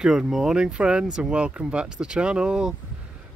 Good morning friends, and welcome back to the channel.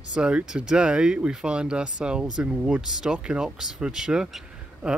So today we find ourselves in Woodstock in Oxfordshire.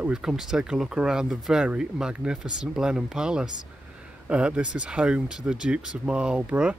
We've come to take a look around the very magnificent Blenheim Palace. This is home to the Dukes of Marlborough.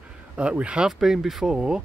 We have been before.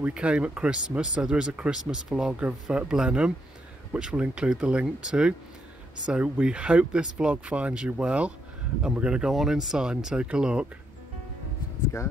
We came at Christmas, so there is a Christmas vlog of Blenheim which we'll include the link to. So we hope this vlog finds you well, and we're going to go on inside and take a look. Let's go.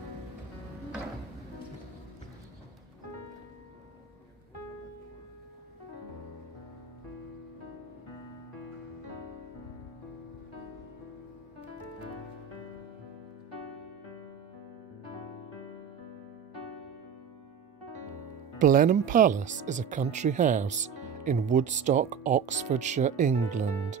Blenheim Palace is a country house in Woodstock, Oxfordshire, England.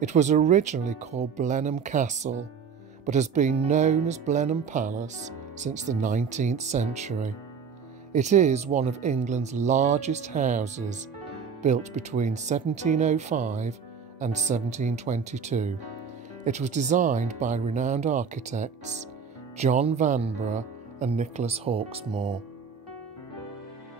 It was originally called Blenheim Castle, but has been known as Blenheim Palace since the 19th century. It is one of England's largest houses, built between 1705 and 1722. It was designed by renowned architects John Vanbrugh and Nicholas Hawksmoor.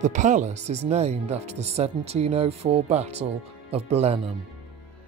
The palace is named after the 1704 Battle of Blenheim.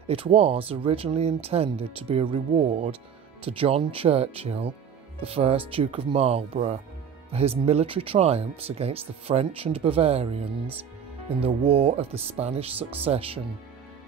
It was originally intended to be a reward to John Churchill, the first Duke of Marlborough, for his military triumphs against the French and Bavarians in the War of the Spanish Succession,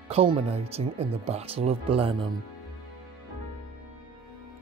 culminating in the Battle of Blenheim.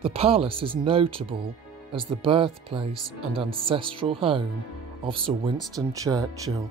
The palace is notable as the birthplace and ancestral home of Sir Winston Churchill.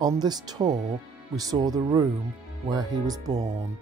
On this tour we saw the room where he was born.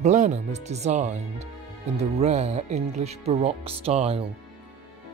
Blenheim is designed in the rare English Baroque style,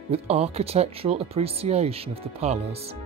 with architectural appreciation of the palace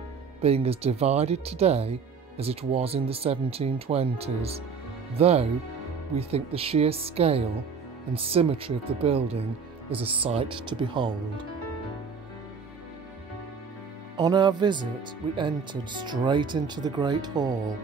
being as divided today as it was in the 1720s, though we think the sheer scale and symmetry of the building is a sight to behold. On our visit, we entered straight into the Great Hall.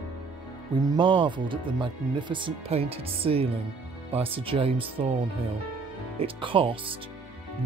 We marvelled at the magnificent painted ceiling by Sir James Thornhill. It cost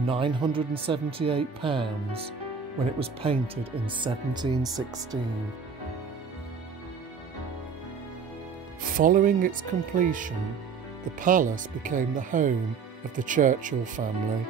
£978 when it was painted in 1716. Following its completion, the palace became the home of the Churchill family,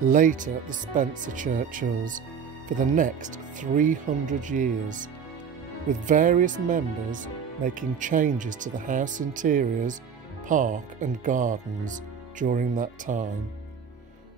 later the Spencer Churchills, for the next 300 years, with various members making changes to the house interiors, park and gardens during that time.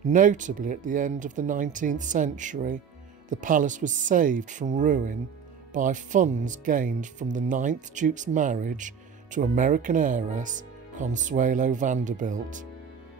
Notably, at the end of the 19th century, the palace was saved from ruin by funds gained from the 9th Duke's marriage to American heiress Consuelo Vanderbilt.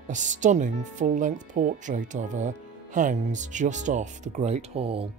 A stunning full-length portrait of her hangs just off the Great Hall.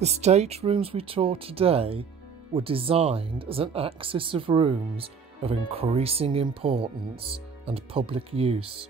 The staterooms we tour today were designed as an axis of rooms of increasing importance and public use.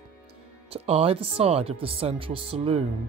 To either side of the central saloon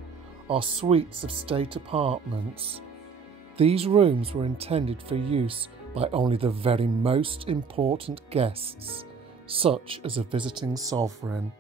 are suites of state apartments. These rooms were intended for use by only the very most important guests, such as a visiting sovereign.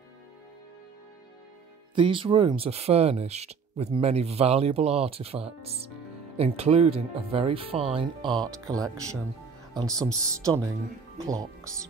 These rooms are furnished with many valuable artefacts, including a very fine art collection and some stunning clocks.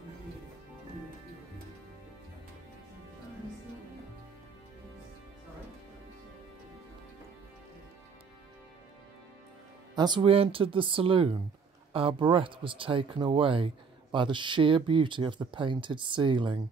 As we entered the saloon, our breath was taken away by the sheer beauty of the painted ceiling.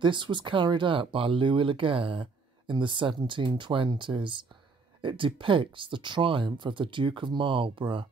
This was carried out by Louis Laguerre in the 1720s. It depicts the triumph of the Duke of Marlborough.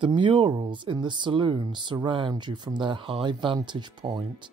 The murals in the saloon surround you from their high vantage point.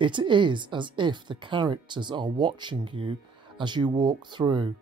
It is as if the characters are watching you as you walk through.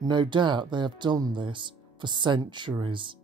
No doubt they have done this for centuries.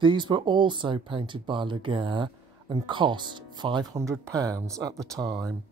These were also painted by Laguerre and cost £500 at the time.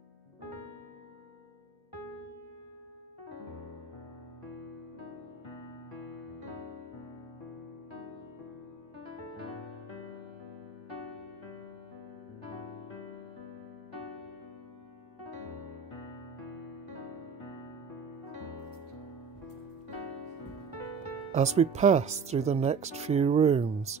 As we passed through the next few rooms,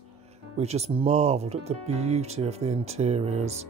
we just marvelled at the beauty of the interiors,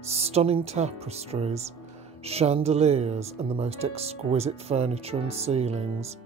stunning tapestries, chandeliers and the most exquisite furniture and ceilings.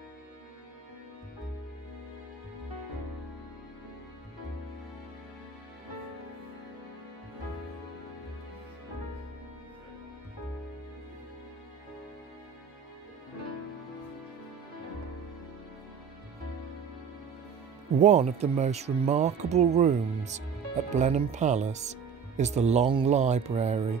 One of the most remarkable rooms at Blenheim Palace is the Long Library,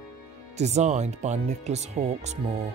designed by Nicholas Hawksmoor.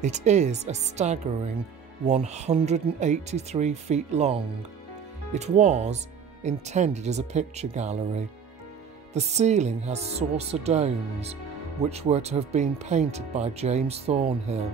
It is a staggering 183 feet long. It was intended as a picture gallery. The ceiling has saucer domes, which were to have been painted by James Thornhill.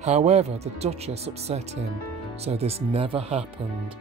However, the Duchess upset him, so this never happened.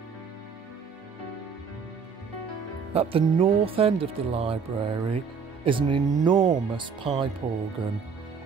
At the north end of the library is an enormous pipe organ.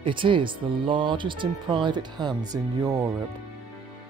It is the largest in private hands in Europe.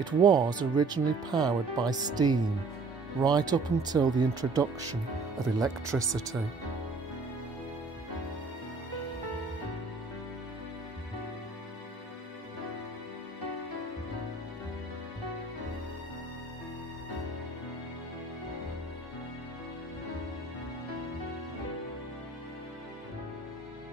It was originally powered by steam, right up until the introduction of electricity.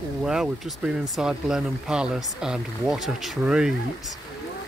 Well, we've just been inside Blenheim Palace and what a treat.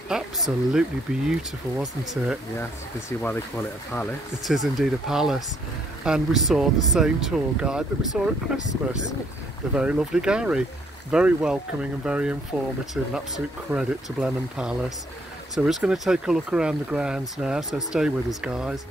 Absolutely beautiful, wasn't it? Yes, you can see why they call it a palace. It is indeed a palace. And we saw the same tour guide that we saw at Christmas, the very lovely Gary. Very welcoming and very informative, an absolute credit to Blenheim Palace. So we're just going to take a look around the grounds now, so stay with us, guys.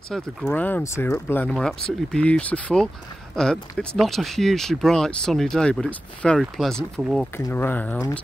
So the grounds here at Blenheim are absolutely beautiful. It's not a hugely bright sunny day, but it's very pleasant for walking around.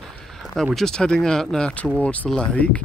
We're just heading out now towards the lake,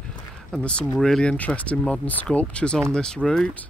and there's some really interesting modern sculptures on this route.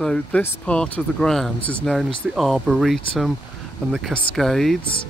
So this part of the grounds is known as the Arboretum and the Cascades.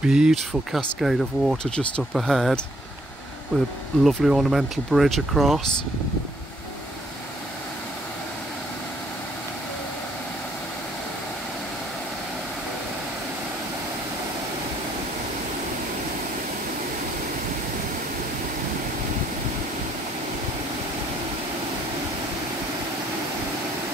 Beautiful cascade of water just up ahead with a lovely ornamental bridge across.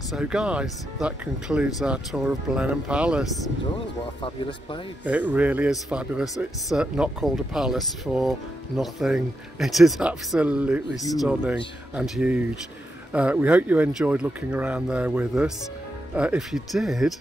So guys, that concludes our tour of Blenheim Palace. It does, what a fabulous place. It really is fabulous. It's not called a palace for nothing. It is absolutely stunning and huge. We hope you enjoyed looking around there with us. If you did,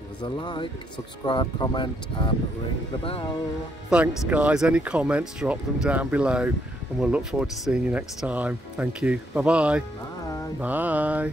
give us a like, subscribe, comment and ring the bell. Thanks guys. Any comments, drop them down below and we'll look forward to seeing you next time. Thank you. Bye-bye. Bye. Bye.